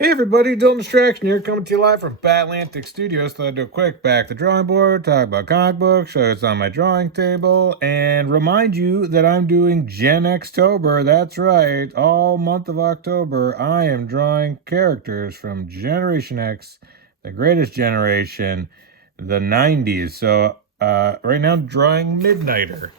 Hey everybody, Dylan Distraction here, coming to you live from Atlantic Studios. Thought I'd do a quick back to the drawing board, talk about comic books, show you what's on my drawing table, and remind you that I'm doing X Tober. That's right, all month of October, I am drawing characters from Generation X, the greatest generation, the 90s. So right now, I'm drawing Midnighter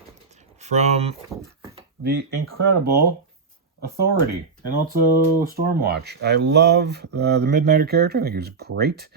from the incredible Authority, and also Stormwatch. I love the Midnighter character. I think he was great.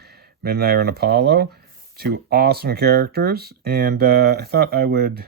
Midnighter and Apollo, two awesome characters, and I thought I would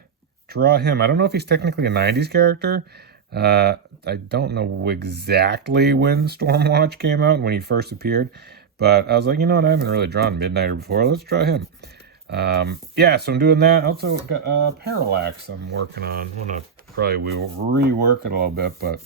draw him. I don't know if he's technically a 90s character. I don't know exactly when Stormwatch came out and when he first appeared, but I was like, you know what, I haven't really drawn Midnighter before. Let's draw him. Yeah, so I'm doing that. I also got Parallax I'm working on. I'm going to probably rework it a little bit, but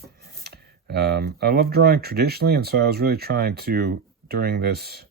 I love drawing traditionally, and so I was really trying to, during this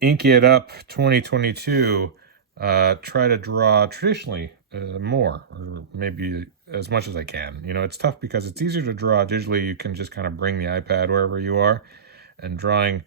Ink It Up 2022, try to draw traditionally more, or maybe as much as I can. You know, it's tough because it's easier to draw digitally. You can just kind of bring the iPad wherever you are, and drawing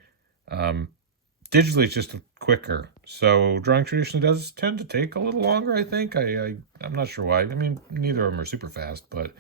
digitally is just quicker. So drawing traditionally does tend to take a little longer, I think. I'm not sure why. I mean, neither of them are super fast, but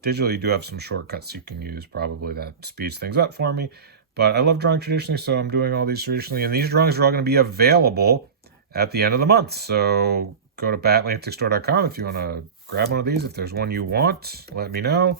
digitally, you do have some shortcuts you can use, probably, that speeds things up for me. But I love drawing traditionally, so I'm doing all these traditionally. And these drawings are all going to be available at the end of the month. So go to batlanticstore.com if you want to grab one of these. If there's one you want, let me know.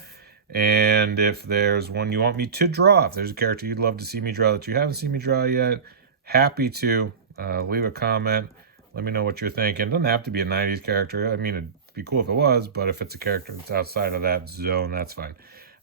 And if there's one you want me to draw, if there's a character you'd love to see me draw that you haven't seen me draw yet, happy to leave a comment. Let me know what you're thinking. It doesn't have to be a 90s character. I mean, it'd be cool if it was, but if it's a character that's outside of that zone, that's fine.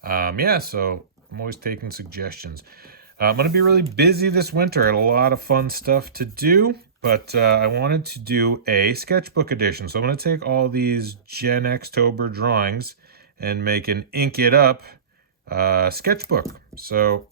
Yeah, so I'm always taking suggestions. I'm going to be really busy this winter. I had a lot of fun stuff to do, but I wanted to do a sketchbook edition. So I'm going to take all these X Tober drawings and make an Ink It Up sketchbook. So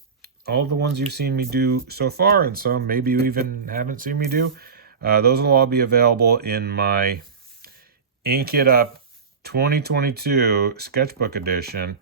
all the ones you've seen me do so far, and some maybe you even haven't seen me do, those will all be available in my Ink It Up 2022 sketchbook edition.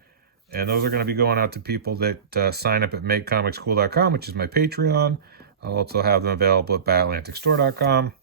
And those are going to be going out to people that sign up at makecomicscool.com, which is my Patreon. I'll also have them available at batlanticstore.com.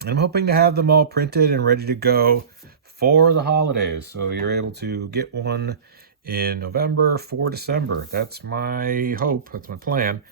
And I'm hoping to have them all printed and ready to go for the holidays. So you're able to get one in November for December. That's my hope. That's my plan.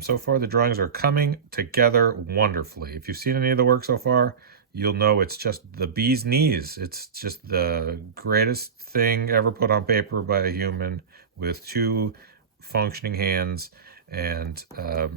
So far, the drawings are coming together wonderfully. If you've seen any of the work so far, you'll know it's just the bee's knees. It's just the greatest thing ever put on paper by a human, with two functioning hands and a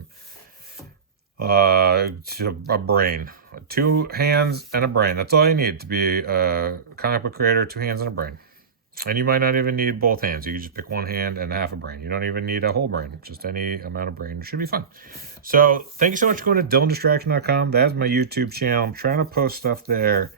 brain. Two hands and a brain. That's all you need to be a comic book creator, two hands and a brain. And you might not even need both hands. You can just pick one hand and half a brain. You don't even need a whole brain. Just any amount of brain. It should be fun. So thank you so much for going to DylanDistraction.com. That's my YouTube channel. I'm trying to post stuff there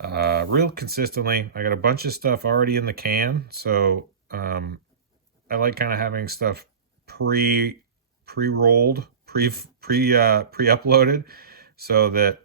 real consistently. I got a bunch of stuff already in the can. So I like kind of having stuff pre-rolled, pre-uploaded, so that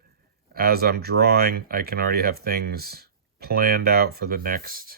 as I'm drawing, I can already have things planned out for the next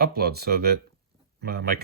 upload, so that my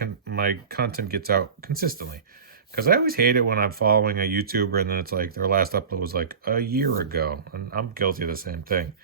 content gets out consistently. Because I always hate it when I'm following a YouTuber and then it's like their last upload was like a year ago, and I'm guilty of the same thing.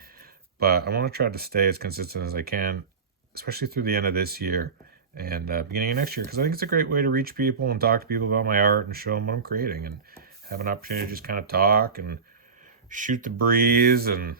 But I want to try to stay as consistent as I can, especially through the end of this year and beginning of next year, because I think it's a great way to reach people and talk to people about my art and show them what I'm creating, and have an opportunity to just kind of talk and shoot the breeze and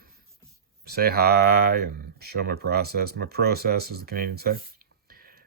say hi and show my process. My process, as the Canadians say.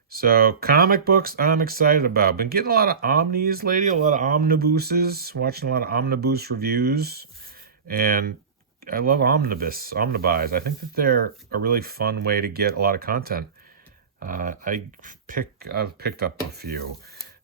So comic books I'm excited about. Been getting a lot of omnis lately, a lot of omnibuses, watching a lot of omnibus reviews. And I love omnibuys. I think that they're a really fun way to get a lot of content. I've picked up a few.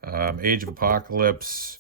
Age of Apocalypse,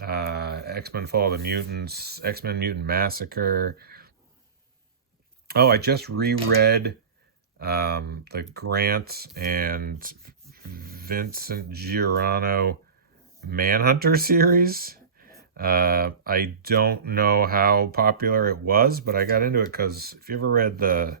X-Men Fall of the Mutants, X-Men Mutant Massacre. Oh, I just reread the Grant and Vincent Giordano Manhunter series. I don't know how popular it was, but I got into it because if you ever read the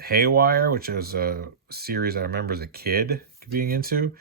Haywire, which is a series I remember as a kid being into,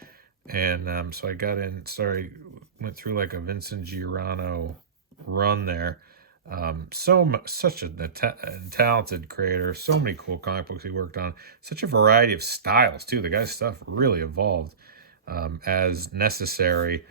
And so I went through like a Vincent Giordano run there. Such a talented creator, so many cool comic books he worked on, such a variety of styles too. The guy's stuff really evolved as necessary,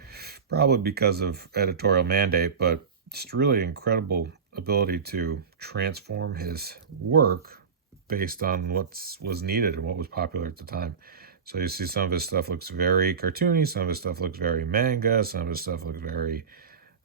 probably because of editorial mandate, but just really incredible ability to transform his work based on what was needed and what was popular at the time. So you see some of his stuff looks very cartoony, some of his stuff looks very manga, some of his stuff looks very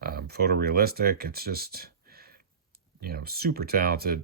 photorealistic. It's just, super talented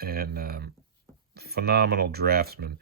and phenomenal draftsman.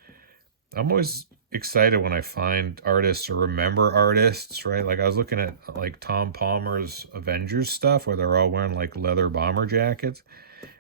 I'm always excited when I find artists or remember artists, right? Like I was looking at like Tom Palmer's Avengers stuff where they're all wearing like leather bomber jackets.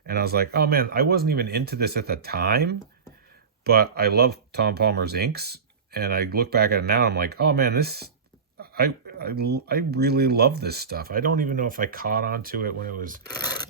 And I was like, oh man, I wasn't even into this at the time, but I love Tom Palmer's inks. And I look back at it now, and I'm like, oh man, I really love this stuff. I don't even know if I caught on to it when it was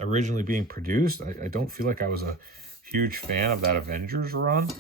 originally being produced. I don't feel like I was a huge fan of that Avengers run.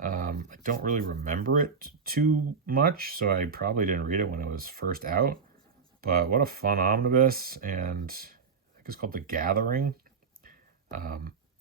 I don't really remember it too much, so I probably didn't read it when it was first out. But what a fun omnibus, and I think it's called The Gathering.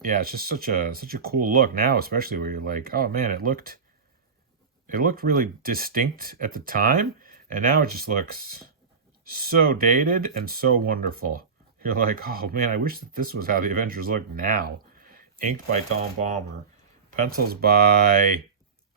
Yeah, it's just such a cool look now, especially where you're like, oh man, it looked really distinct at the time, and now it just looks so dated and so wonderful. You're like, oh man, I wish that this was how the Avengers look now. Inked by Tom Palmer, pencils by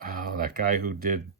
that guy who did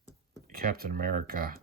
Captain America.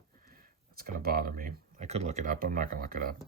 That's gonna bother me. I could look it up. I'm not gonna look it up,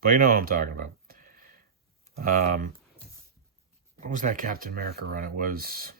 but you know what I'm talking about. What was that Captain America run? It was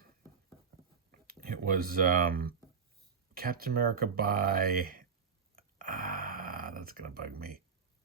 Captain America by that's gonna bug me.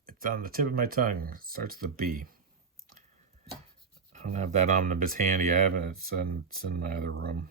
It's on the tip of my tongue. It starts with a B. I don't have that omnibus handy. I have it. It's in my other room.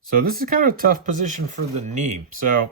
So this is kind of a tough position for the knee. So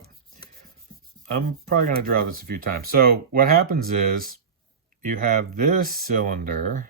I'm probably gonna draw this a few times. So what happens is you have this cylinder,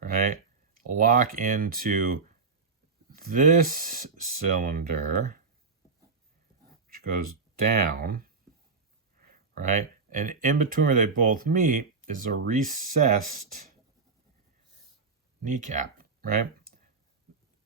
right? Lock into this cylinder, which goes down, right? And in between where they both meet is a recessed kneecap, right?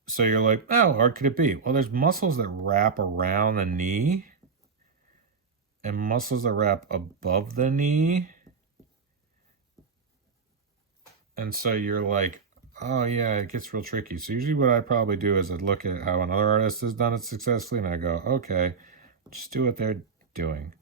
So you're like, oh, how hard could it be? Well, there's muscles that wrap around the knee and muscles that wrap above the knee. And so you're like, oh yeah, it gets real tricky. So usually what I probably do is I'd look at how another artist has done it successfully, and I go, okay, just do what they're doing.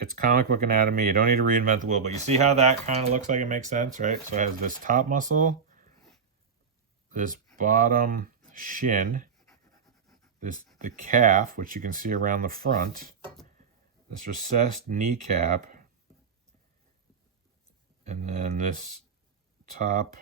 It's comic book anatomy. You don't need to reinvent the wheel, but you see how that kind of looks like it makes sense, right? So it has this top muscle, this bottom shin, the calf, which you can see around the front, this recessed kneecap, and then this top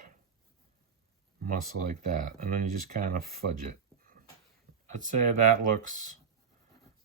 muscle like that, and then you just kind of fudge it. I'd say that looks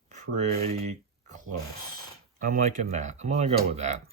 pretty close. I'm liking that. I'm gonna go with that.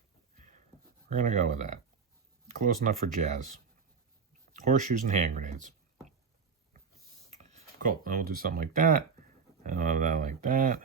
We're gonna go with that. Close enough for jazz. Horseshoes and hand grenades. Cool. Then we'll do something like that, and we'll have that like that,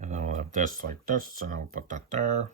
and then we'll have this like this, and I'll put that there.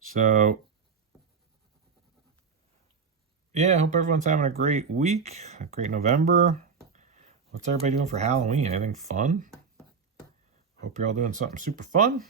So, yeah, I hope everyone's having a great week, a great November. What's everybody doing for Halloween? Anything fun? Hope you're all doing something super fun.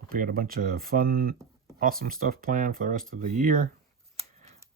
Hope you got a bunch of fun, awesome stuff planned for the rest of the year.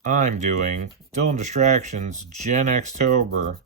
I'm doing Dylan Distractions Gen X Tober,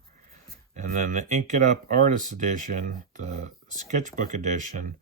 and then the Ink It Up Artist Edition, the Sketchbook Edition,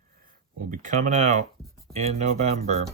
will be coming out in November.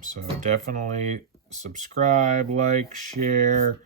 So definitely subscribe, like, share,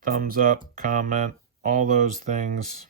thumbs up, comment, all those things.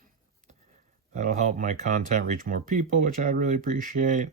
That'll help my content reach more people, which I'd really appreciate.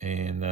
And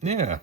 yeah,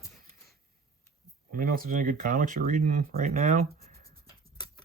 let me know if there's any good comics you're reading right now.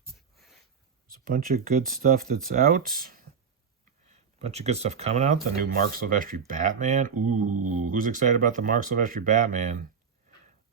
There's a bunch of good stuff that's out. Bunch of good stuff coming out. The new Mark Silvestri Batman. Ooh, who's excited about the Mark Silvestri Batman?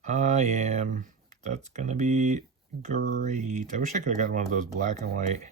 I am. That's going to be great. I wish I could have gotten one of those black and white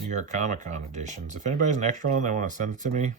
New York Comic Con editions. If anybody has an extra one, they want to send it to me,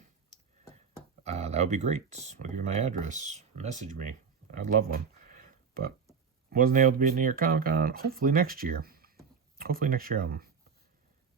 that would be great. I'll give you my address. Message me. I'd love one. But wasn't able to be at New York Comic Con. Hopefully next year. Hopefully next year I'm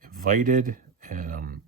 invited and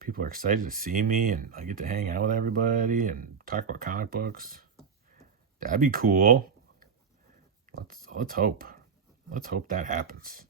people are excited to see me and I get to hang out with everybody and talk about comic books. That'd be cool. Let's hope. Let's hope that happens.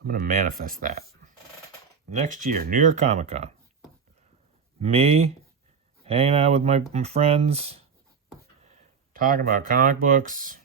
I'm gonna manifest that. Next year, New York Comic Con. Me hanging out with my friends, talking about comic books,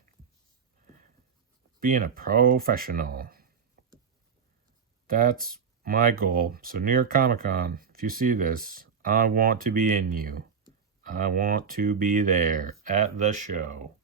being a professional. That's my goal. So New York Comic Con, if you see this, I want to be in you. I want to be there at the show.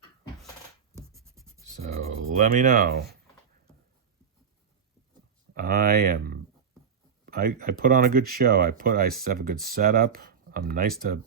So let me know. I put on a good show. I have a good setup. I'm nice to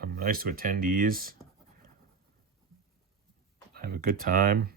attendees. I have a good time.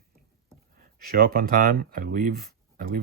Show up on time. I leave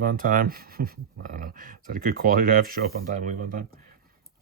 on time. I don't know. Is that a good quality to have? Show up on time, leave on time?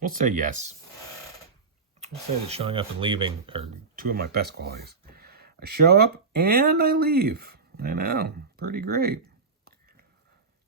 We'll say yes. We'll say that showing up and leaving are two of my best qualities. I show up and I leave. I know. Pretty great.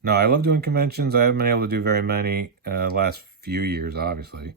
No, I love doing conventions. I haven't been able to do very many last few years, obviously,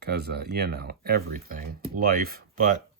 because, everything, life. But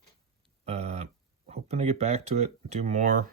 hoping to get back to it, do more.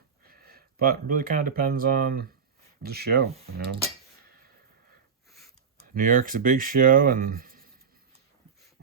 But it really kind of depends on the show, New York's a big show, and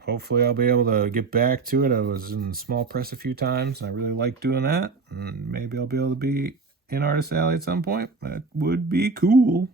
hopefully I'll be able to get back to it. I was in small press a few times, and I really like doing that. And maybe I'll be able to be in Artist Alley at some point. That would be cool.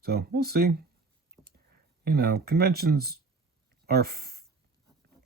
So we'll see. Conventions are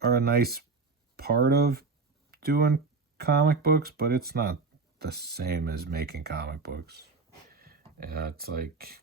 a nice part of doing comic books, but it's not the same as making comic books. It's like,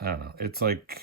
I don't know. It's like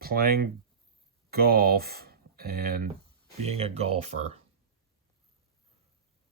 playing golf and being a golfer.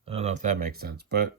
I don't know if that makes sense, but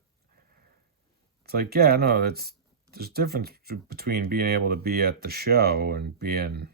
it's like, there's a difference between being able to be at the show and being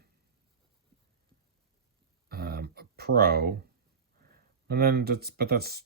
a pro, and then that's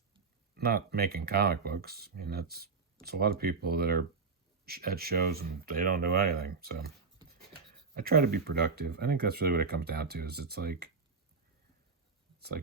not making comic books. I mean, it's a lot of people that are at shows and they don't do anything. So I try to be productive. I think that's really what it comes down to. Is it's like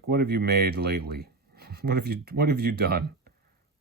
what have you made lately? What have you done?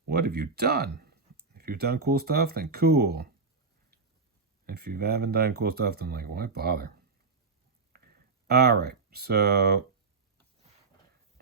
What have you done? If you've done cool stuff, then cool. If you haven't done cool stuff, then why bother? All right, so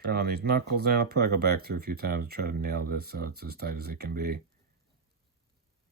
turn on these knuckles in. I'll probably go back through a few times and try to nail this so it's as tight as it can be.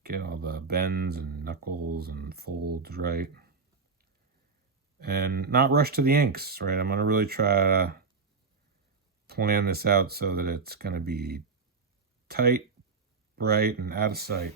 Get all the bends and knuckles and folds right. And not rush to the inks, right? I'm going to really try to plan this out so that it's going to be tight, bright, and out of sight.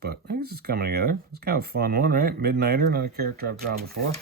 But I think this is coming together. It's kind of a fun one, right? Midnighter, not a character I've drawn before.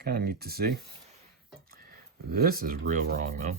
Kind of neat to see. This is real wrong, though.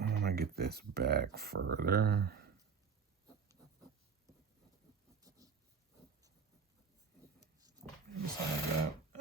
I'm going to get this back further.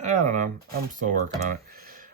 I don't know. I'm still working on it.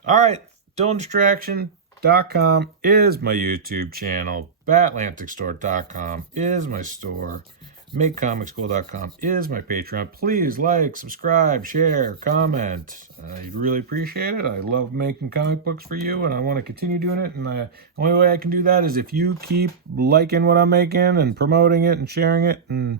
All right. DylanDistraction.com is my YouTube channel. BatlanticStore.com is my store. MakeComicSchool.com is my Patreon. Please like, subscribe, share, comment. I'd really appreciate it. I love making comic books for you, and I want to continue doing it. And the only way I can do that is if you keep liking what I'm making and promoting it and sharing it and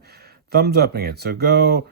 thumbs upping it. So go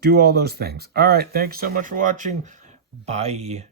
do all those things. All right. Thanks so much for watching. Bye.